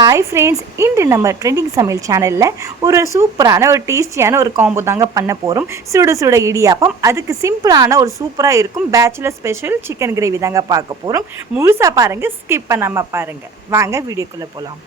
Hi friends, இன்று நம்ம trending சமையல் சேனலில் ஒரு சூப்பரான ஒரு டேஸ்டியான ஒரு காம்போ தாங்க பண்ண போகிறோம். சுட சுட இடியாப்பம், அதுக்கு சிம்பிளான ஒரு சூப்பராக இருக்கும் பேச்சுலர் ஸ்பெஷல் சிக்கன் கிரேவி தாங்க பார்க்க போகிறோம். முழுசாக பாருங்கள், ஸ்கிப் பண்ணாமல் பாருங்கள். வாங்க வீடியோக்குள்ளே போகலாம்.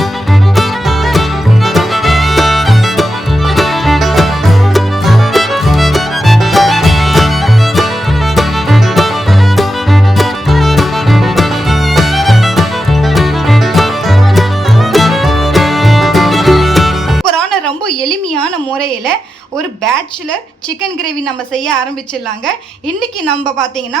எளிமையான முறையில் ஒரு பேச்சுலர் சிக்கன் கிரேவி நம்ம செய்ய ஆரம்பிச்சிடலாங்க. இன்னைக்கு நம்ம பார்த்தீங்கன்னா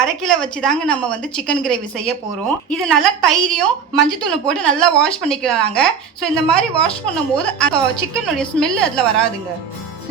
அரை கிலோ வச்சு தாங்க நம்ம சிக்கன் கிரேவி செய்ய போகிறோம். இது நல்லா தயிரையும் மஞ்சத்தூளும் போட்டு நல்லா வாஷ் பண்ணிக்கலாங்க. ஸோ இந்த மாதிரி வாஷ் பண்ணும்போது அந்த சிக்கனுடைய ஸ்மெல் அதில் வராதுங்க.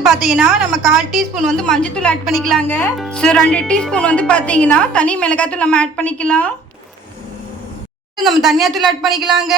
பார்த்தீங்கன்னா நம்ம 1/4 டீஸ்பூன் மஞ்சத்தூள் ஆட் பண்ணிக்கலாங்க. ஸோ 2 டீஸ்பூன் பார்த்தீங்கன்னா தனி மிளகாத்தூள் நம்ம ஆட் பண்ணிக்கலாம். நம்ம தனியாத்தூள் ஆட் பண்ணிக்கலாங்க.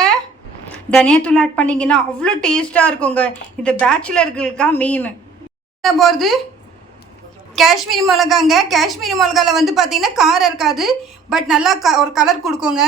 தனியாத்தூள் ஆட் பண்ணிங்கன்னா அவ்வளோ டேஸ்ட்டாக இருக்குங்க. இந்த பேச்சுலர்களுக்காக மெயின் போகிறது காஷ்மீரி மிளகாங்க. காஷ்மீரி மிளகாவில் பார்த்தீங்கன்னா காரம் இருக்காது, பட் நல்லா ஒரு கலர் கொடுக்குங்க.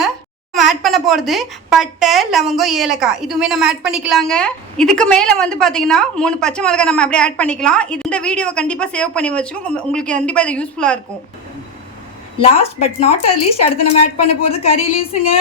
நம்ம ஆட் பண்ண போகிறது பட்டை, லவங்கம், ஏலக்காய் இதுவுமே நம்ம ஆட் பண்ணிக்கலாங்க. இதுக்கு மேலே பார்த்தீங்கன்னா 3 பச்சை மிளகாய் நம்ம அப்படியே ஆட் பண்ணிக்கலாம். இந்த வீடியோவை கண்டிப்பாக சேவ் பண்ணி வச்சுக்கோங்க, உங்களுக்கு கண்டிப்பாக இது யூஸ்ஃபுல்லாக இருக்கும். லாஸ்ட் பட் நாட் லீஸ்ட் அடுத்து நம்ம ஆட் பண்ண போகிறது கறி லீஸுங்க.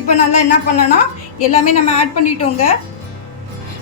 இப்போ நல்லா என்ன பண்ணலாம்னா எல்லாமே நம்ம ஆட் பண்ணிட்டோங்க.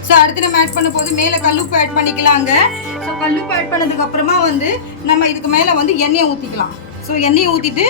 ஸோ அடுத்து நம்ம ஆட் பண்ண போது மேலே கல்லுப்பு ஆட் பண்ணிக்கலாங்க. ஸோ கல்லுப்பு ஆட் பண்ணதுக்கப்புறமா நம்ம இதுக்கு மேலே எண்ணெயை ஊற்றிக்கலாம். ஸோ எண்ணெயை ஊற்றிட்டு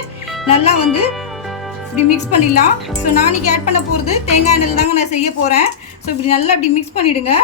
நல்லா இப்படி மிக்ஸ் பண்ணிடலாம். ஸோ நான் இன்றைக்கி ஆட் பண்ண போகிறது தேங்காய் எண்ணெயில் தாங்க நான் செய்ய போகிறேன். ஸோ இப்படி நல்லா இப்படி மிக்ஸ் பண்ணிவிடுங்க.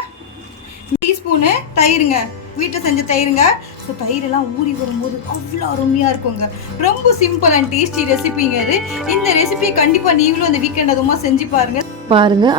டீஸ்பூனு தயிருங்க, வீட்டில் செஞ்ச தயிருங்க. ஸோ தயிரெல்லாம் ஊறி வரும்போது அவ்வளோ அருமையாக இருக்குங்க. ரொம்ப சிம்பிள் அண்ட் டேஸ்டி ரெசிபிங்க இது. இந்த ரெசிபி கண்டிப்பாக நீங்களும் அந்த வீக்கெண்ட் அதுமாக செஞ்சு பாருங்க.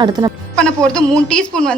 அடுத்து நான் பண்ண போகிறது 3 டீஸ்பூன்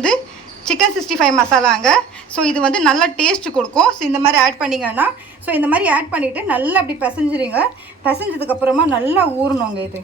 சிக்கன் 65 மசாலாங்க. ஸோ இது நல்லா டேஸ்ட் கொடுக்கும். ஸோ இந்த மாதிரி ஆட் பண்ணிங்கன்னா, ஸோ இந்த மாதிரி ஆட் பண்ணிவிட்டு நல்லா அப்படி பிசைஞ்சிடுங்க. பிசைஞ்சதுக்கப்புறமா நல்லா ஊறணுங்க. இது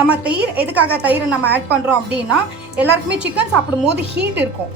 நம்ம எதுக்காக தயிரை நம்ம ஆட் பண்ணுறோம் அப்படின்னா, எல்லாருக்குமே சிக்கன் சாப்பிடும் போது ஹீட் இருக்கும்.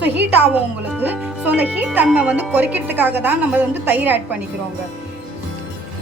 ஸோ ஹீட் ஆகும் உங்களுக்கு. ஸோ அந்த ஹீட் தன்மை குறைக்கிறதுக்காக தான் நம்ம தயிர் ஆட் பண்ணிக்கிறோங்க.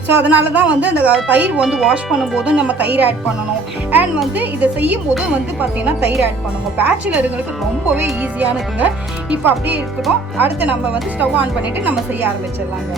ஸோ அதனால தான் அந்த தயிர் வாஷ் பண்ணும்போதும் நம்ம தயிர் ஆட் பண்ணணும். அண்ட் இதை செய்யும் போதும் பார்த்தீங்கன்னா தயிர் ஆட் பண்ணுங்க. பேச்சுலருங்களுக்கு ரொம்பவே ஈஸியானதுங்க. இப்போ அப்படியே இருக்கட்டும். அடுத்து நம்ம ஸ்டவ் ஆன் பண்ணிவிட்டு நம்ம செய்ய ஆரம்பிச்சிடலாங்க.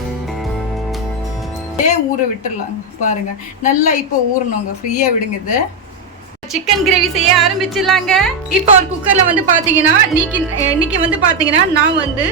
ஊற விட்டுடலாங்க. பாருங்கள் நல்லா இப்போ ஊறணுங்க. ஃப்ரீயாக விடுங்க. இது சிக்கன் கிரேவி செய்ய ஆரம்பிச்சிடலாங்க. இப்போ ஒரு குக்கரில் பார்த்தீங்கன்னா இன்னைக்கு பார்த்தீங்கன்னா நான்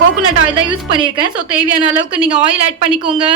கோகோனட் ஆயில் தான் யூஸ் பண்ணியிருக்கேன். ஸோ தேவையான அளவுக்கு நீங்கள் ஆயில் ஆட் பண்ணிக்கோங்க.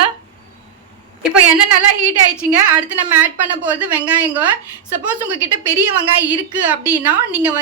இப்போ எண்ணெய் நல்லா ஹீட் ஆயிடுச்சுங்க. அடுத்து நம்ம ஆட் பண்ண போகிறது வெங்காயங்க. சப்போஸ் உங்ககிட்ட பெரிய வெங்காயம் இருக்குது அப்படின்னா நீங்கள்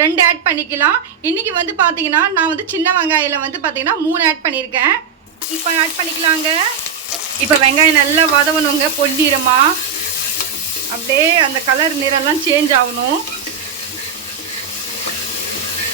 2 ஆட் பண்ணிக்கலாம். இன்றைக்கி பார்த்தீங்கன்னா நான் சின்ன வெங்காயில் பார்த்தீங்கன்னா 3 ஆட் பண்ணியிருக்கேன். இப்போ ஆட் பண்ணிக்கலாங்க. இப்போ வெங்காயம் நல்லா வதவணுங்க. பொன்னிறமாக அப்படியே அந்த கலர் நிறம்லாம் சேஞ்ச் ஆகணும்.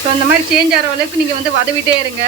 ஸோ அந்த மாதிரி சேஞ்ச் ஆகிற அளவுக்கு நீங்கள் வதவிட்டே இருங்க.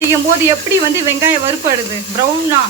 செய்யும் போது எப்படி வெங்காயம் வறுப்படுது ப்ரௌனா,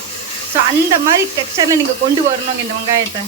ஸோ அந்த மாதிரி டெக்ஸ்சரில் நீங்கள் கொண்டு வரணுங்க. இந்த வெங்காயத்தை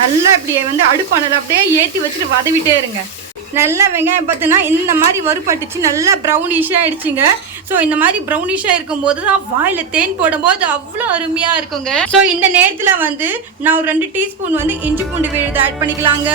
நல்லா இப்படி அடுப்பானல அப்படியே ஏற்றி வச்சுட்டு வதவிட்டே இருங்க. நல்லா வெங்காயம் பார்த்தீங்கன்னா இந்த மாதிரி வறுப்பட்டுச்சு, நல்லா ப்ரௌனிஷாக ஆயிடுச்சுங்க. ஸோ இந்த மாதிரி ப்ரௌனிஷாக இருக்கும்போது தான் வாயில் தேன் போடும்போது அவ்வளோ அருமையாக இருக்குங்க. ஸோ இந்த நேரத்தில் நான் ஒரு 2 டீஸ்பூன் இஞ்சி பூண்டு விழுது ஆட் பண்ணிக்கலாங்க.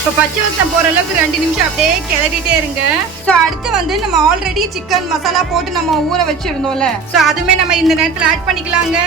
இப்போ பச்சை வாசம் போகிற அளவுக்கு 2 நிமிஷம் அப்படியே கிளறிட்டே இருங்க. ஸோ அடுத்து நம்ம ஆல்ரெடி சிக்கன் மசாலா போட்டு நம்ம ஊற வச்சுருந்தோம்ல, ஸோ அதுவுமே நம்ம இந்த நேரத்தில் ஆட் பண்ணிக்கலாங்க.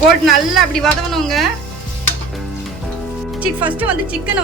போட்டு நல்லா அப்படி வதவணுங்க. ஃபஸ்ட்டு சிக்கனை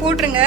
போட்டுருங்க.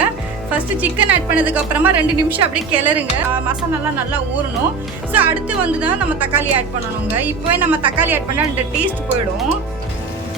ஃபஸ்ட்டு சிக்கன் ஆட் பண்ணதுக்கப்புறமா 2 நிமிஷம் அப்படியே கிளறுங்க. மசாலாலாம் நல்லா ஊறணும். ஸோ அடுத்து தான் நம்ம தக்காளி ஆட் பண்ணணுங்க. இப்போவே நம்ம தக்காளி ஆட் பண்ணால் அந்த டேஸ்ட் போயிடும்.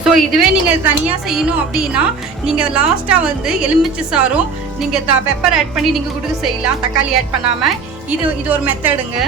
ஸோ இதுவே நீங்கள் தனியாக செய்யணும் அப்படின்னா நீங்கள் லாஸ்ட்டாக எலுமிச்சை சாரும் நீங்கள் பெப்பர் ஆட் பண்ணி நீங்கள் கூட செய்யலாம், தக்காளி ஆட் பண்ணாமல். இது ஒரு மெத்தடுங்க.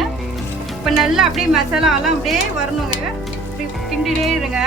இப்போ நல்லா அப்படியே மசாலாலாம் அப்படியே வரணுங்க. கிண்டிகிட்டே இருங்க.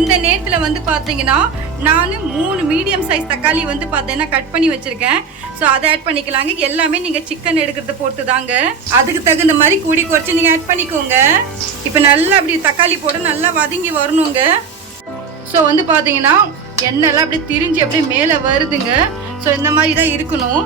இந்த நேரத்தில் பார்த்தீங்கன்னா நான் 3 மீடியம் சைஸ் தக்காளி பார்த்தீங்கன்னா கட் பண்ணி வச்சுருக்கேன். ஸோ அதை ஆட் பண்ணிக்கலாங்க. எல்லாமே நீங்கள் சிக்கன் எடுக்கிறத பொறுத்து தாங்க. அதுக்கு தகுந்த மாதிரி கூடி குறைச்சி நீங்கள் ஆட் பண்ணிக்கோங்க. இப்போ நல்லா அப்படி தக்காளி போட நல்லா வதங்கி வரணுங்க. ஸோ பார்த்தீங்கன்னா எண்ணெய்லாம் அப்படியே திரிஞ்சு அப்படியே மேலே வருதுங்க. ஸோ இந்த மாதிரி தான் இருக்கணும்.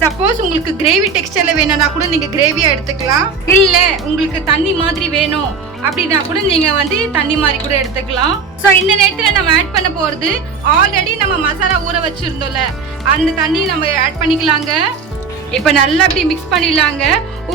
சப்போஸ் உங்களுக்கு கிரேவி டெக்ஸ்டர்ல வேணும்னா கூட நீங்க கிரேவியா எடுத்துக்கலாம். இல்ல உங்களுக்கு தண்ணி மாதிரி வேணும் அப்படின்னா கூட நீங்க வந்து தண்ணி மாதிரி கூட எடுத்துக்கலாம். ஸோ இந்த நேரத்துல நம்ம ஆட் பண்ண போறது ஆல்ரெடி நம்ம மசாலா ஊற வச்சிருந்தோம்ல அந்த தண்ணி நம்ம ஆட் பண்ணிக்கலாங்க. இப்போ நல்லா அப்படி மிக்ஸ் பண்ணிடலாங்க.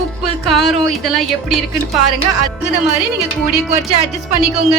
உப்பு காரம் இதெல்லாம் எப்படி இருக்குன்னு பாருங்க. அதுக்கு மாதிரி நீங்க கூடிய குறைச்சி அட்ஜஸ்ட் பண்ணிக்கோங்க.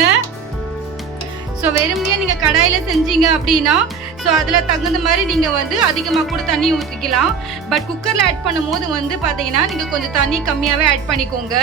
ஸோ வெறுமனே நீங்க கடாயில செஞ்சீங்க அப்படின்னா ஸோ அதில் தகுந்த மாதிரி நீங்கள் வந்து அதிகமாக கூட தண்ணி ஊற்றிக்கலாம். பட் குக்கரில் ஆட் பண்ணும் போது வந்து பார்த்தீங்கன்னா நீங்கள் கொஞ்சம் தண்ணி கம்மியாகவே ஆட் பண்ணிக்கோங்க.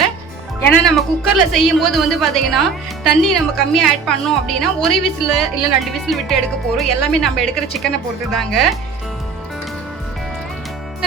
ஏன்னா நம்ம குக்கரில் செய்யும் போது வந்து பார்த்தீங்கன்னா தண்ணி நம்ம கம்மியாக ஆட் பண்ணோம் அப்படின்னா ஒரு விசில் இல்லை 2 விசில் விட்டு எடுக்க போகிறோம். எல்லாமே நம்ம எடுக்கிற சிக்கனை பொறுத்து தாங்க.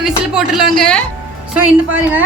விசில் போட்டுடலாங்க. ஸோ இந்த பாருங்க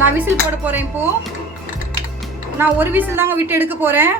நான் விசில் போட போகிறேன். இப்போது நான் ஒரு விசில் தாங்க விட்டு எடுக்க போகிறேன்.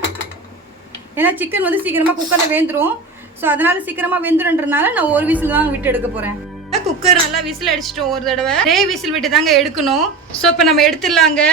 ஏன்னா சிக்கன் வந்து சீக்கிரமாக குக்கரில் வேந்துடும். ஸோ அதனால சீக்கிரமாக வெந்துடுன்றதுனால நான் ஒரு விசில் தான் விட்டு எடுக்க போகிறேன். குக்கர் நல்லா விசில் அடிச்சிட்டோம். ஒரு தடவை விசில் விட்டு தாங்க எடுக்கணும். ஸோ இப்போ நம்ம எடுத்துடலாங்க.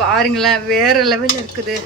பாருங்களேன் வேறு லெவலில் இருக்குது.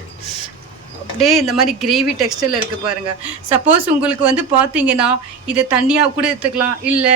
அப்படியே இந்த மாதிரி கிரேவி டெக்ஸ்டரில் இருக்குது பாருங்கள். சப்போஸ் உங்களுக்கு வந்து பார்த்தீங்கன்னா இதை தண்ணியாக கூட எடுத்துக்கலாம், இல்லை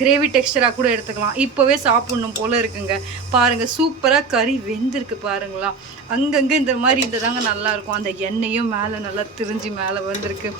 கிரேவி டெக்ஸ்டராக கூட எடுத்துக்கலாம். இப்போவே சாப்பிட்ணும் போல் இருக்குங்க. பாருங்கள் சூப்பராக கறி வெந்திருக்கு பாருங்களா. அங்கங்கே இந்த மாதிரி இந்த தாங்க நல்லாயிருக்கும். அந்த எண்ணெயும் மேலே நல்லா திரிஞ்சு மேலே வந்திருக்கு.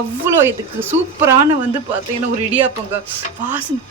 அவ்வளோ இதுக்கு சூப்பரான வந்து பார்த்தீங்கன்னா ஒரு இடியாப்பங்க வாசனை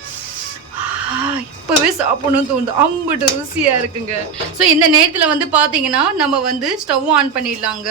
இப்போவே சாப்பிடணும்னு தோணுது. அம்புட்டு ருசியாக இருக்குங்க. ஸோ இந்த நேரத்தில் வந்து பார்த்தீங்கன்னா நம்ம வந்து ஸ்டவ் ஆன் பண்ணிடலாங்க.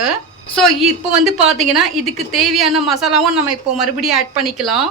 ஸோ இப்போ வந்து பார்த்தீங்கன்னா இதுக்கு தேவையான மசாலாவும் நம்ம இப்போ மறுபடியும் ஆட் பண்ணிக்கலாம்.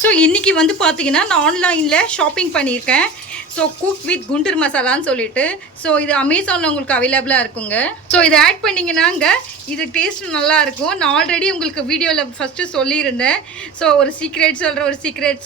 ஸோ இன்றைக்கி வந்து பார்த்தீங்கன்னா நான் ஆன்லைனில் ஷாப்பிங் பண்ணியிருக்கேன். ஸோ குக் வித் குண்டூர் மசாலான்னு சொல்லிட்டு ஸோ இது அமேசானில் உங்களுக்கு அவைலபிளாக இருக்குங்க. ஸோ இதை ஆட் பண்ணிங்கன்னாங்க இது டேஸ்ட் நல்லாயிருக்கும். நான் ஆல்ரெடி உங்களுக்கு வீடியோவில் ஃபஸ்ட்டு சொல்லியிருந்தேன். ஸோ ஒரு சீக்ரெட்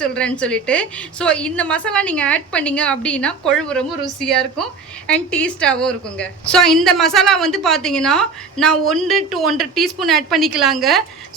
சொல்கிறேன்னு சொல்லிட்டு ஸோ இந்த மசாலா நீங்கள் ஆட் பண்ணிங்க அப்படின்னா குழம்பு ரொம்ப ருசியாக இருக்கும் அண்ட் டேஸ்ட்டாகவும் இருக்குங்க. ஸோ இந்த மசாலா வந்து பார்த்தீங்கன்னா நான் 1 to 1.5 டீஸ்பூன் ஆட் பண்ணிக்கலாங்க.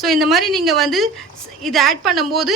ஸோ இந்த மாதிரி நீங்கள் வந்து இதை ஆட் பண்ணும்போது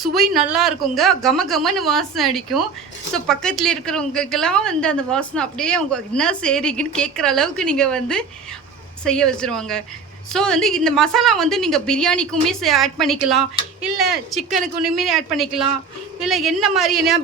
சுவை நல்லா இருக்குங்க. கமன்னு வாசனை அடிக்கும். ஸோ பக்கத்தில் இருக்கிறவங்களுக்கெல்லாம் வந்து அந்த வாசனை அப்படியே அவங்க என்ன செய்கிறீங்கன்னு கேட்குற அளவுக்கு நீங்கள் வந்து செய்ய வச்சுருவாங்க. ஸோ வந்து இந்த மசாலா வந்து நீங்கள் பிரியாணிக்குமே ஆட் பண்ணிக்கலாம், இல்லை சிக்கனுக்குமே ஆட் பண்ணிக்கலாம், இல்லை என்ன மாதிரி என்ன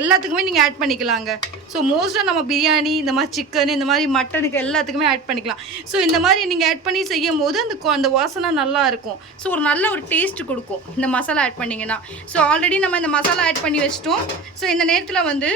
எல்லாத்துக்குமே நீங்கள் ஆட் பண்ணிக்கலாங்க. ஸோ மோஸ்ட்டாக நம்ம பிரியாணி இந்த மாதிரி சிக்கன் இந்த மாதிரி மட்டனுக்கு எல்லாத்துக்குமே ஆட் பண்ணிக்கலாம். ஸோ இந்த மாதிரி நீங்கள் ஆட் பண்ணி செய்யும் போது அந்த வாசனை நல்லா இருக்கும். ஸோ ஒரு நல்ல ஒரு டேஸ்ட் கொடுக்கும் இந்த மசாலா ஆட் பண்ணிங்கன்னா. ஸோ ஆல்ரெடி நம்ம இந்த மசாலா ஆட் பண்ணி வச்சிட்டோம். ஸோ இந்த நேரத்தில் வந்து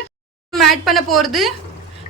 நம்ம ஆட் பண்ண போகிறது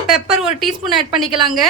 பெப்பர் 1 டீஸ்பூன் ஆட் பண்ணிக்கலாங்க.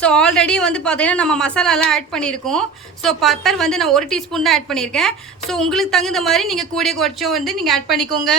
ஸோ ஆல்ரெடி வந்து பார்த்தீங்கன்னா நம்ம மசாலாலாம் ஆட் பண்ணியிருக்கோம். ஸோ பெப்பர் வந்து நான் 1 டீஸ்பூன் தான் ஆட் பண்ணியிருக்கேன். ஸோ உங்களுக்கு தகுந்த மாதிரி நீங்கள் கூடிய குறைச்சும் வந்து நீங்கள் ஆட் பண்ணிக்கோங்க.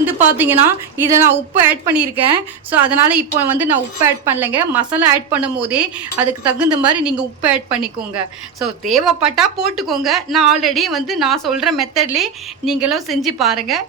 வந்து பார்த்தீங்கன்னா இதை நான் உப்பு ஆட் பண்ணியிருக்கேன். ஸோ அதனால் இப்போ வந்து நான் உப்பு ஆட் பண்ணலைங்க. மசாலா ஆட் பண்ணும் போதே அதுக்கு தகுந்த மாதிரி நீங்கள் உப்பு ஆட் பண்ணிக்கோங்க. ஸோ தேவைப்பட்டால் போட்டுக்கோங்க. நான் ஆல்ரெடி வந்து நான் சொல்கிற மெத்தட்லேயே நீங்களும் செஞ்சு பாருங்கள்.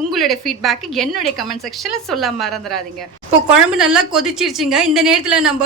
உங்களுடைய ஃபீட்பேக்கு என்னுடைய கமெண்ட் செக்ஷனில் சொல்ல மறந்துடாதீங்க. இப்போ குழம்பு நல்லா கொதிச்சிருச்சுங்க. இந்த நேரத்தில் நம்ம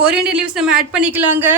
கொரியண்டர் லீவ்ஸ் நம்ம ஆட் பண்ணிக்கலாங்க.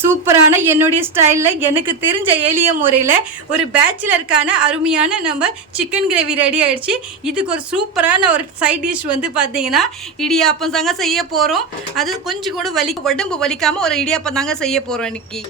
சூப்பரான என்னுடைய ஸ்டைலில் எனக்கு தெரிஞ்ச எளிய முறையில் ஒரு பேச்சுலருக்கான அருமையான நம்ம சிக்கன் கிரேவி ரெடி ஆகிடுச்சு. இதுக்கு ஒரு சூப்பரான ஒரு சைட் டிஷ் வந்து பார்த்தீங்கன்னா இடியாப்பம் தாங்க செய்ய போகிறோம். அது கொஞ்சம் கூட உடம்பு வலிக்காமல் ஒரு இடியாப்பம் தாங்க செய்ய போகிறோம் இன்றைக்கி.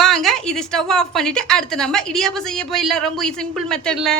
வாங்க இது ஸ்டவ் ஆஃப் பண்ணிவிட்டு அடுத்து நம்ம இடியாப்பம் செய்ய போயிடலாம். ரொம்ப சிம்பிள் மெத்தடில்.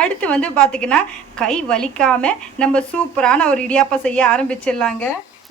அடுத்து வந்து பார்த்திங்கன்னா கை வலிக்காமல் நம்ம சூப்பரான ஒரு இடியாப்பம் செய்ய ஆரம்பிச்சிடலாங்க.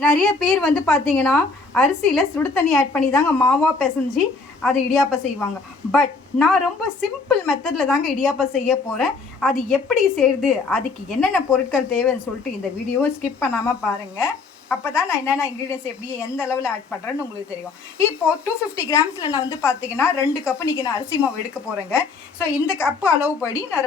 நிறைய பேர் வந்து பார்த்திங்கன்னா அரிசியில் சுடு தண்ணி ஆட் பண்ணி தாங்க மாவாக பிசைஞ்சு அது இடியாப்பம் செய்வாங்க. பட் நான் ரொம்ப சிம்பிள் மெத்தடில் தாங்க இடியாப்பம் செய்ய போகிறேன். அது எப்படி செய்யுது, அதுக்கு என்னென்ன பொருட்கள் தேவைன்னு சொல்லிட்டு இந்த வீடியோவை ஸ்கிப் பண்ணாமல் பாருங்கள். அப்போ தான் நான் என்னென்ன இன்க்ரீடியன்ஸ் எப்படி எந்த அளவில் ஆட் பண்ணுறேன்னு உங்களுக்கு தெரியும். இப்போது 250 கிராம்ஸில் நான் வந்து பார்த்தீங்கன்னா 2 கப்பு இன்றைக்கி நான் அரிசி மாவு எடுக்க போகிறேங்க. ஸோ இந்த கப்பு அளவுப்படி நான்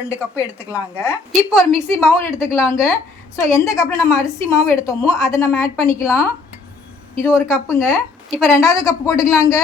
2 கப்பு எடுத்துக்கலாங்க. இப்போ ஒரு மிக்ஸி பவுல் எடுத்துக்கலாங்க. ஸோ எந்த கப்பில் நம்ம அரிசி மாவு எடுத்தோமோ அதை நம்ம ஆட் பண்ணிக்கலாம். இது ஒரு கப்புங்க. இப்போ 2வது கப்பு போட்டுக்கலாங்க.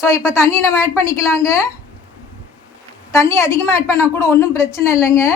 ஸோ இப்போ தண்ணி நம்ம ஆட் பண்ணிக்கலாங்க. தண்ணி அதிகமாக ஆட் பண்ணால் கூட ஒன்றும் பிரச்சனை இல்லைங்க.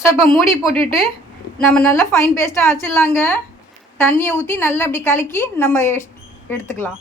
ஸோ இப்போ மூடி போட்டுட்டு நம்ம நல்லா ஃபைன் பேஸ்ட்டாக அரைச்சிடலாங்க. தண்ணியை ஊற்றி நல்லா அப்படி கலக்கி நம்ம எடுத்துக்கலாம்.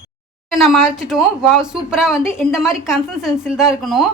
நம்ம அரைச்சிட்டோம். சூப்பராக வந்து இந்த மாதிரி கன்சிஸ்டன்சியில் தான் இருக்கணும்.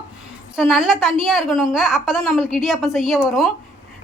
ஸோ நல்லா தண்ணியாக இருக்கணுங்க. அப்போ தான் நம்மளுக்கு இடியாப்பம் செய்ய வரும்.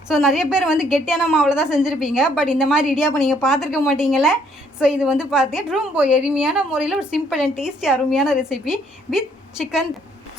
ஸோ நிறைய பேர் வந்து கெட்டியான மாவில் தான் செஞ்சுருப்பீங்க. பட் இந்த மாதிரி இடியாப்பம் நீங்கள் பார்த்துருக்க மாட்டீங்களே. ஸோ இது வந்து பார்த்தீங்கன்னா ரொம்ப எளிமையான முறையில் ஒரு சிம்பிள் அண்ட் டேஸ்டி அருமையான ரெசிபி வித் சிக்கன்.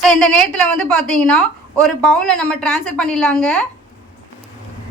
ஸோ இந்த நேரத்தில் வந்து பார்த்தீங்கன்னா ஒரு பவுலில் நம்ம ட்ரான்ஸ்ஃபர் பண்ணிடலாங்க.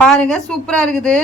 பாருங்கள் சூப்பராக இருக்குது.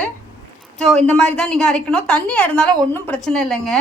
ஸோ இந்த மாதிரி தான் நீங்கள் அரைக்கணும். தண்ணியாக இருந்தாலும் ஒன்றும் பிரச்சனை இல்லைங்க.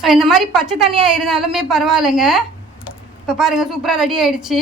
ஸோ இந்த மாதிரி பச்சை தண்ணியாக இருந்தாலுமே பரவாயில்லைங்க. இப்போ பாருங்கள் சூப்பராக ரெடி ஆகிடுச்சு.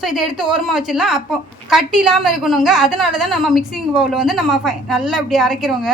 ஸோ இதை எடுத்து ஓரமாக வச்சிடலாம். அப்போ கட்டி இல்லாமல் இருக்கணுங்க. அதனால தான் நம்ம மிக்சிங் பவுலில் வந்து நம்ம நல்லா இப்படி அரைக்கிறோங்க,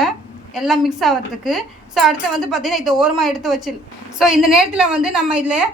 எல்லாம் மிக்ஸ் ஆகிறதுக்கு. ஸோ அடுத்து வந்து பார்த்திங்கன்னா இதை ஓரமாக எடுத்து வச்சு. ஸோ இந்த நேரத்தில் வந்து நம்ம இதில்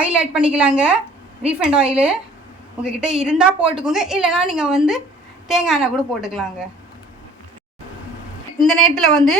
ஆயில் ஆட் பண்ணிக்கலாங்க. ரீஃபைண்ட் ஆயிலு உங்கள்கிட்ட இருந்தால் போட்டுக்கோங்க, இல்லைனா நீங்கள் வந்து தேங்காய் எண்ணெய் கூட போட்டுக்கலாங்க. இந்த நேரத்தில் வந்து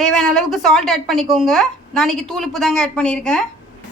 தேவையான அளவுக்கு சால்ட் ஆட் பண்ணிக்கோங்க. நான் இன்றைக்கி தூளுப்பு தாங்க ஆட் பண்ணியிருக்கேன்.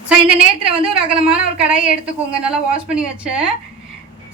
ஸோ இந்த நேரத்தில் வந்து ஒரு அகலமான ஒரு கடாயை எடுத்துக்கோங்க, நல்லா வாஷ் பண்ணி வச்சேன்.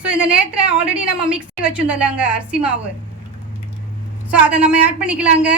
ஸோ இந்த நேரத்தில் ஆல்ரெடி நம்ம மிக்ஸ் பண்ணி வச்சுருந்தோம்லங்க அரிசி மாவு, ஸோ அதை நம்ம ஆட் பண்ணிக்கலாங்க.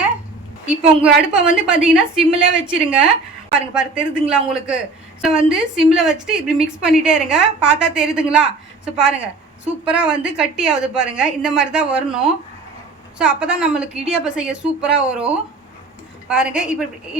இப்போ உங்கள் அடுப்பை வந்து பார்த்தீங்கன்னா சிம்மில் வச்சுருங்க. பாருங்க தெரியுதுங்களா உங்களுக்கு? ஸோ வந்து சிம்மில் வச்சுட்டு இப்படி மிக்ஸ் பண்ணிகிட்டே இருங்க. பார்த்தா தெரியுதுங்களா? ஸோ பாருங்கள் சூப்பராக வந்து கட்டி ஆகுது பாருங்கள். இந்த மாதிரி தான் வரணும். ஸோ அப்போ தான் நம்மளுக்கு இடியாப்பம் செய்ய சூப்பராக வரும். பாருங்கள்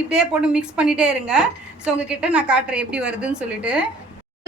இப்படியே போட்டு மிக்ஸ் பண்ணிகிட்டே இருங்க. ஸோ உங்ககிட்ட நான் காட்டுறேன் எப்படி வருதுன்னு சொல்லிட்டு.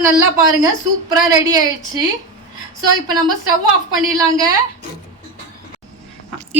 நல்லா பாருங்கள் சூப்பராக ரெடி ஆயிடுச்சு. ஸோ இப்போ நம்ம ஸ்டவ் ஆஃப் பண்ணிடலாங்க.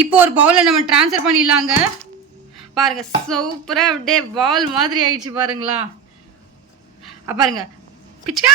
இப்போ ஒரு பவுலில் நம்ம ட்ரான்ஸ்ஃபர் பண்ணிடலாங்க. பாருங்கள் சூப்பராக அப்படியே பால் மாதிரி ஆயிடுச்சு பாருங்களா. பாருங்கள் பிச்சா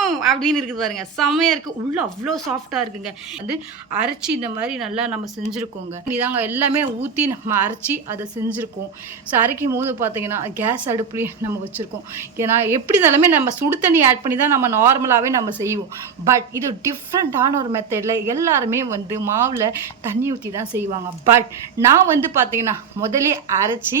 அப்படின்னு இருக்குது பாருங்க, செம்மையாக இருக்குது. உள்ளே அவ்வளோ சாஃப்டாக இருக்குங்க. வந்து அரைச்சி இந்த மாதிரி நல்லா நம்ம செஞ்சுருக்கோங்க. இதாங்க எல்லாமே ஊற்றி நம்ம அரைச்சி அதை செஞ்சுருக்கோம். ஸோ அரைக்கும் போது பார்த்தீங்கன்னா கேஸ் அடுப்புலேயே நம்ம வச்சுருக்கோம். ஏன்னா எப்படி இருந்தாலுமே நம்ம சுடு தண்ணி ஆட் பண்ணி தான் நம்ம நார்மலாகவே நம்ம செய்வோம். பட் இது டிஃப்ரெண்ட்டான ஒரு மெத்தடில் எல்லாருமே வந்து மாவில் தண்ணி ஊற்றி தான் செய்வாங்க. பட் நான் வந்து பார்த்தீங்கன்னா முதலே அரைச்சி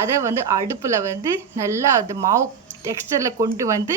அதை வந்து அடுப்பில் வந்து நல்லா அது மாவு டெக்ஸ்டரில் கொண்டு வந்து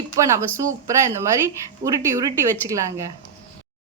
இப்போ நம்ம சூப்பராக இந்த மாதிரி உருட்டி வச்சுக்கலாங்க.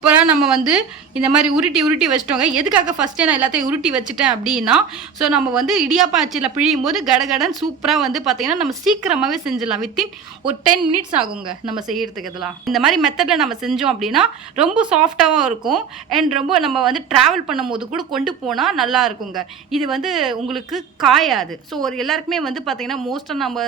சூப்பராக நம்ம வந்து இந்த மாதிரி உருட்டி வச்சிட்டோங்க. எதுக்காக ஃபஸ்ட்டே நான் எல்லாத்தையும் உருட்டி வச்சுட்டேன் அப்படின்னா, ஸோ நம்ம வந்து இடியாப்பம் அச்சில் பிழியும் போது கடகடன் சூப்பராக வந்து பார்த்திங்கன்னா நம்ம சீக்கிரமாகவே செஞ்சிடலாம். வித்தின் ஒரு 10 மினிட்ஸ் ஆகுங்க நம்ம செய்யறதுக்கு. இதெல்லாம் இந்த மாதிரி மெத்தடில் நம்ம செஞ்சோம் அப்படின்னா ரொம்ப சாஃப்டாகவும் இருக்கும். அண்ட் ரொம்ப நம்ம வந்து ட்ராவல் பண்ணும் போது கூட கொண்டு போனால் நல்லா இருக்குங்க. இது வந்து உங்களுக்கு காயாது. ஸோ ஒரு எல்லாருக்குமே வந்து பார்த்திங்கன்னா மோஸ்ட்டாக நம்ம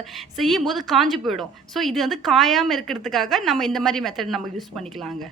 செய்யும் போது காஞ்சி போயிடும். ஸோ இது வந்து காயாமல் இருக்கிறதுக்காக நம்ம இந்த மாதிரி மெத்தட் நம்ம யூஸ் பண்ணிக்கலாங்க.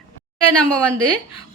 நம்ம வந்து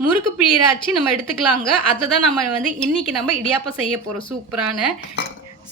முறுக்கு பிழியராச்சி நம்ம எடுத்துக்கலாங்க. அதில் தான் நம்ம வந்து இன்றைக்கி நம்ம இடியாப்பம் செய்ய போகிறோம் சூப்பரான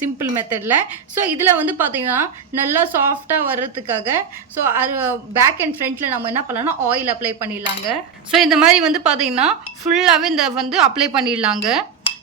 சிம்பிள் மெத்தடில். ஸோ இதில் வந்து பார்த்திங்கன்னா நல்லா சாஃப்டாக வர்றதுக்காக ஸோ அது பேக் அண்ட் ஃப்ரண்ட்டில் நம்ம என்ன பண்ணலாம்னா ஆயில் அப்ளை பண்ணிடலாங்க. ஸோ இந்த மாதிரி வந்து பார்த்திங்கன்னா ஃபுல்லாகவே இந்த வந்து அப்ளை பண்ணிடலாங்க.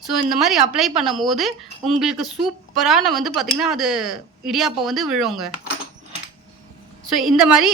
ஸோ இந்த மாதிரி அப்ளை பண்ணும் போது உங்களுக்கு சூப்பரான வந்து பார்த்திங்கன்னா அது இடியாப்பம் வந்து விழுங்க. ஸோ இந்த மாதிரி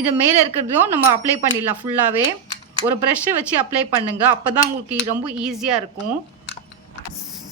இது மேலே இருக்கிறதையும் நம்ம அப்ளை பண்ணிடலாம். ஃபுல்லாகவே ஒரு ப்ரெஷ்ஷை வச்சு அப்ளை பண்ணுங்க, அப்போ தான் உங்களுக்கு ரொம்ப ஈஸியாக இருக்கும்.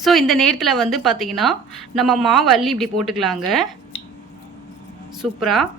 ஸோ இந்த நேரத்தில் வந்து பார்த்திங்கன்னா நம்ம மாவு அள்ளி இப்படி போட்டுக்கலாங்க. சூப்பராக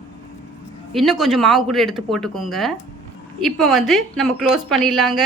இன்னும் கொஞ்சம் மாவு கூட எடுத்து போட்டுக்கோங்க. இப்போ வந்து நம்ம க்ளோஸ் பண்ணிடலாங்க.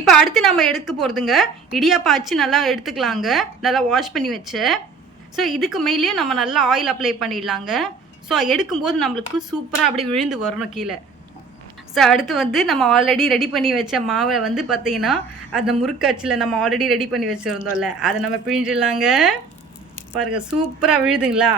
இப்போ அடுத்து நம்ம எடுக்க போகிறதுங்க இடியாப்பம் அச்சு நல்லா எடுத்துக்கலாங்க, நல்லா வாஷ் பண்ணி வச்சு. ஸோ இதுக்கு மேலேயே நம்ம நல்லா ஆயில் அப்ளை பண்ணிடலாங்க. ஸோ எடுக்கும்போது நம்மளுக்கு சூப்பராக அப்படி விழுந்து வரணும் கீழே. ஸோ அடுத்து வந்து நம்ம ஆல்ரெடி ரெடி பண்ணி வச்ச மாவை வந்து பார்த்திங்கன்னா அந்த முறுக்கு அச்சில் நம்ம ஆல்ரெடி ரெடி பண்ணி வச்சுருந்தோம்ல அதை நம்ம பிழிஞ்சிடலாங்க. பாருங்கள் சூப்பராக விழுதுங்களா?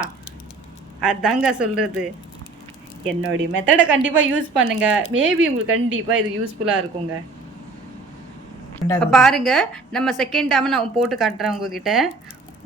அதுதாங்க சொல்கிறது. என்னுடைய மெத்தடை கண்டிப்பாக யூஸ் பண்ணுங்கள். மேபி உங்களுக்கு கண்டிப்பாக இது யூஸ்ஃபுல்லாக இருக்குங்க. பாருங்க நம்ம செகண்ட் டைம் நான் போட்டு காட்டுறேன் உங்ககிட்ட.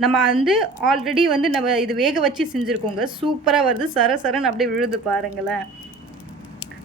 நம்ம வந்து ஆல்ரெடி வந்து நம்ம இது வேக வச்சு செஞ்சுருக்கோங்க. சூப்பராக வருது, சரன்னு அப்படியே விழுது பாருங்களேன்.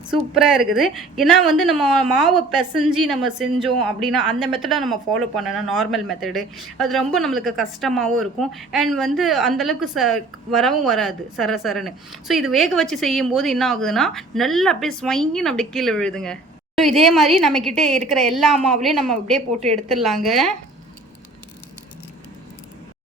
சூப்பராக இருக்குது. ஏன்னா வந்து நம்ம மாவை பிசைஞ்சு நம்ம செஞ்சோம் அப்படின்னா அந்த மெத்தடை நம்ம ஃபாலோ பண்ணணும், நார்மல் மெத்தடு. அது ரொம்ப நம்மளுக்கு கஷ்டமாகவும் இருக்கும். அண்ட் வந்து அந்தளவுக்கு வரவும் வராது சரன்னு. ஸோ இது வேக வச்சு செய்யும் போது என்ன ஆகுதுன்னா நல்லா அப்படியே ஸ்வைங்கின்னு அப்படியே கீழே விழுதுங்க. ஸோ இதே மாதிரி நம்மக்கிட்ட இருக்கிற எல்லா மாவுலையும் நம்ம அப்படியே போட்டு எடுத்துடலாங்க.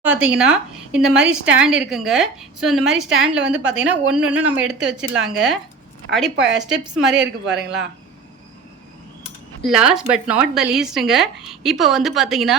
பார்த்தீங்கன்னா இந்த மாதிரி ஸ்டாண்ட் இருக்குங்க. ஸோ இந்த மாதிரி ஸ்டாண்டில் வந்து பார்த்தீங்கன்னா ஒன்று நம்ம எடுத்து வச்சிடலாங்க. அப்படி ஸ்டெப்ஸ் மாதிரியே இருக்குது பாருங்களா. லாஸ்ட் பட் நாட் த லீஸ்ட்டுங்க. இப்போ வந்து பார்த்தீங்கன்னா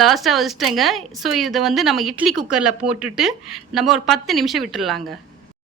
லாஸ்ட்டாக வச்சுட்டேங்க. ஸோ இதை வந்து நம்ம இட்லி குக்கரில் போட்டுட்டு நம்ம ஒரு 10 நிமிஷம் விட்டுடலாங்க.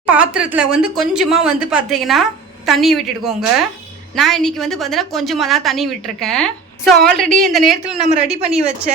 பாத்திரத்தில் வந்து கொஞ்சமாக வந்து பார்த்தீங்கன்னா தண்ணி விட்டுடுக்கோங்க. நான் இன்றைக்கி வந்து பார்த்தீங்கன்னா கொஞ்சமாக தான் தண்ணி விட்டுருக்கேன். ஸோ ஆல்ரெடி இந்த நேரத்தில் நம்ம ரெடி பண்ணி வச்ச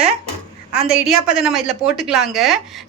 அந்த இடியாப்பத்தை நம்ம இதில் போட்டுக்கலாங்க.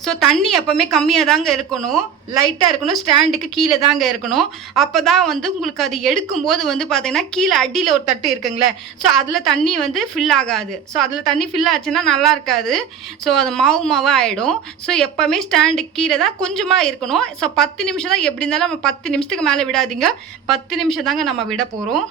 ஸோ தண்ணி எப்போவுமே கம்மியாக தாங்க இருக்கணும், லைட்டாக இருக்கணும், ஸ்டாண்டுக்கு கீழே தாங்க இருக்கணும். அப்போ தான் வந்து உங்களுக்கு அது எடுக்கும்போது வந்து பார்த்தீங்கன்னா கீழே அடியில் ஒரு தட்டு இருக்குங்களே, ஸோ அதில் தண்ணி வந்து ஃபில் ஆகாது. ஸோ அதில் தண்ணி ஃபில் ஆச்சுன்னா நல்லா இருக்காது. ஸோ அது மாவாக ஆகிடும். ஸோ எப்போவுமே ஸ்டாண்டுக்கு கீழே தான் கொஞ்சமாக இருக்கணும். ஸோ 10 நிமிஷம் தான், எப்படி இருந்தாலும் நம்ம 10 நிமிஷத்துக்கு மேலே விடாதீங்க. 10 நிமிஷம் தாங்க நம்ம விட போகிறோம்.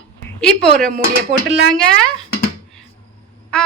இப்போ ஒரு மூடியை போட்டுடலாங்க.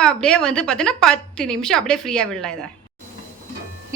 அப்படியே வந்து பார்த்தீங்கன்னா 10 நிமிஷம் அப்படியே ஃப்ரீயாக விடலாம். இதை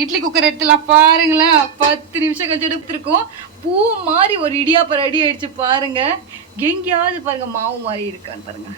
இட்லி குக்கர் எடுத்துலாம் பாருங்களேன். 10 நிமிஷம் கழிச்சு எடுத்துருக்கோம். பூ மாதிரி ஒரு இடியாப்பம் ரெடி ஆயிடுச்சு பாருங்க. எங்கேயாவது பாருங்க மாவு மாதிரி இருக்கான்னு பாருங்க.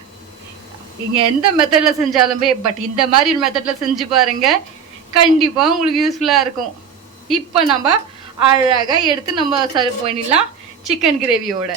நீங்கள் எந்த மெத்தடில் செஞ்சாலுமே, பட் இந்த மாதிரி ஒரு மெத்தடில் செஞ்சு பாருங்க, கண்டிப்பாக உங்களுக்கு யூஸ்ஃபுல்லாக இருக்கும். இப்போ நம்ம அழகாக எடுத்து நம்ம சர்வ் பண்ணிடலாம் சிக்கன் கிரேவியோட.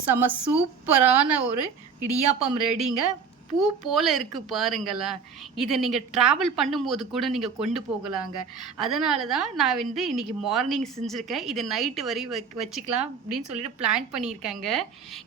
செம சூப்பரான ஒரு இடியாப்பம் ரெடிங்க. பூ போல் இருக்குது பாருங்களேன். இதை நீங்கள் ட்ராவல் பண்ணும்போது கூட நீங்கள் கொண்டு போகலாங்க. அதனால தான் நான் வந்து இன்றைக்கி மார்னிங் செஞ்சுருக்கேன். இதை நைட்டு வரையும் வச்சுக்கலாம் அப்படின்னு சொல்லிட்டு பிளான் பண்ணியிருக்கேங்க.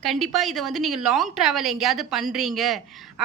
கண்டிப்பாக இதை வந்து நீங்கள் லாங் ட்ராவல் எங்கேயாவது பண்ணுறீங்க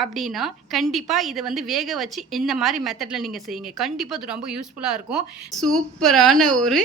அப்படின்னா கண்டிப்பாக இதை வந்து வேக வச்சு இந்த மாதிரி மெத்தடில் நீங்கள் செய்யுங்க. கண்டிப்பாக அது ரொம்ப யூஸ்ஃபுல்லாக இருக்கும். சூப்பரான ஒரு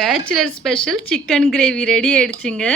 bachelor special chicken gravy ready ஆகிடுச்சிங்க.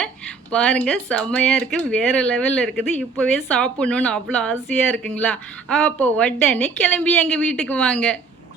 பாருங்கள், செம்மையாக இருக்குது, வேறு லெவலில் இருக்குது. இப்போவே சாப்பிட்ணுன்னு அவ்வளோ ஆசையாக இருக்குங்களா? அப்போ உடனே கிளம்பி எங்கள் வீட்டுக்கு வாங்க.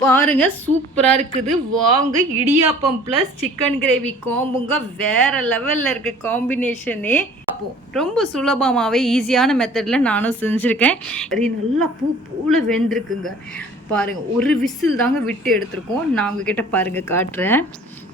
பாருங்கள், சூப்பராக இருக்குது. வாங்க, இடியாப்பம் ப்ளஸ் சிக்கன் கிரேவி காம்புங்க, வேறு லெவலில் இருக்குது காம்பினேஷனே. அப்போது ரொம்ப சுலபமாகவே ஈஸியான மெத்தடில் நானும் செஞ்சுருக்கேன். அது நல்லா பூ போல் வெந்திருக்குங்க. பாருங்கள், ஒரு விசில் தாங்க விட்டு எடுத்துருக்கோம். நான் உங்ககிட்ட பாருங்கள் காட்டுறேன்.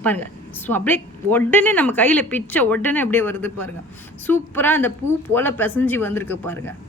பாருங்கள், ஸோ அப்படியே உடனே நம்ம கையில் பிச்சை உடனே அப்படியே வருது பாருங்கள். சூப்பராக அந்த பூ போல் பிசைஞ்சு வந்திருக்கு பாருங்கள்.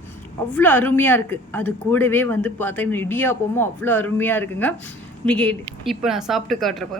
அவ்வளோ அருமையாக இருக்குது. அது கூடவே வந்து பார்த்தீங்கன்னா இடியாப்பமும் அவ்வளோ அருமையாக இருக்குங்க. நீங்கள் இப்போ நான் சாப்பிட்டு காட்டுறப்ப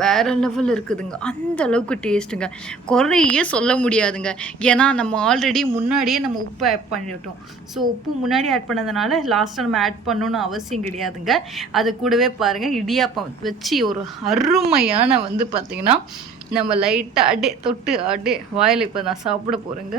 வேறு லெவலில் இருக்குதுங்க. அந்த அளவுக்கு டேஸ்ட்டுங்க, குறையே சொல்ல முடியாதுங்க. ஏன்னா நம்ம ஆல்ரெடி முன்னாடியே நம்ம உப்பு ஆட் பண்ணிவிட்டோம். ஸோ உப்பு முன்னாடி ஆட் பண்ணதுனால லாஸ்ட்டாக நம்ம ஆட் பண்ணணுன்னு அவசியம் கிடையாதுங்க. அது கூடவே பாருங்கள், இடியாப்பம் வச்சு ஒரு அருமையான வந்து பார்த்திங்கன்னா நம்ம லைட்டாக அடே தொட்டு அடே வாயில் இப்போ நான் சாப்பிட போகிறேங்க.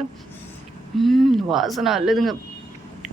வாசனை அல்லதுங்க,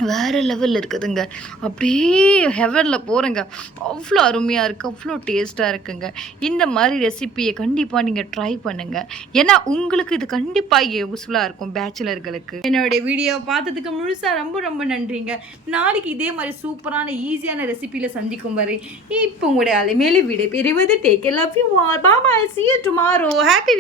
வேறு லெவலில் இருக்குதுங்க. அப்படியே ஹெவனில் போகிறேங்க. அவ்வளோ அருமையாக இருக்குது, அவ்வளோ டேஸ்ட்டாக இருக்குங்க. இந்த மாதிரி ரெசிப்பியை கண்டிப்பாக நீங்கள் ட்ரை பண்ணுங்கள். ஏன்னா உங்களுக்கு இது கண்டிப்பாக யூஸ்ஃபுல்லாக இருக்கும் பேச்சுலர்களுக்கு. என்னுடைய வீடியோவை பார்த்ததுக்கு முழுசாக ரொம்ப ரொம்ப நன்றிங்க. நாளைக்கு இதே மாதிரி சூப்பரான ஈஸியான ரெசிப்பியில் சந்திக்கும் வரை இப்போ உங்களுடைய அலைமேலே விடை பெறுவது take care, love you all, bye bye, see you tomorrow, happy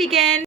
weekend.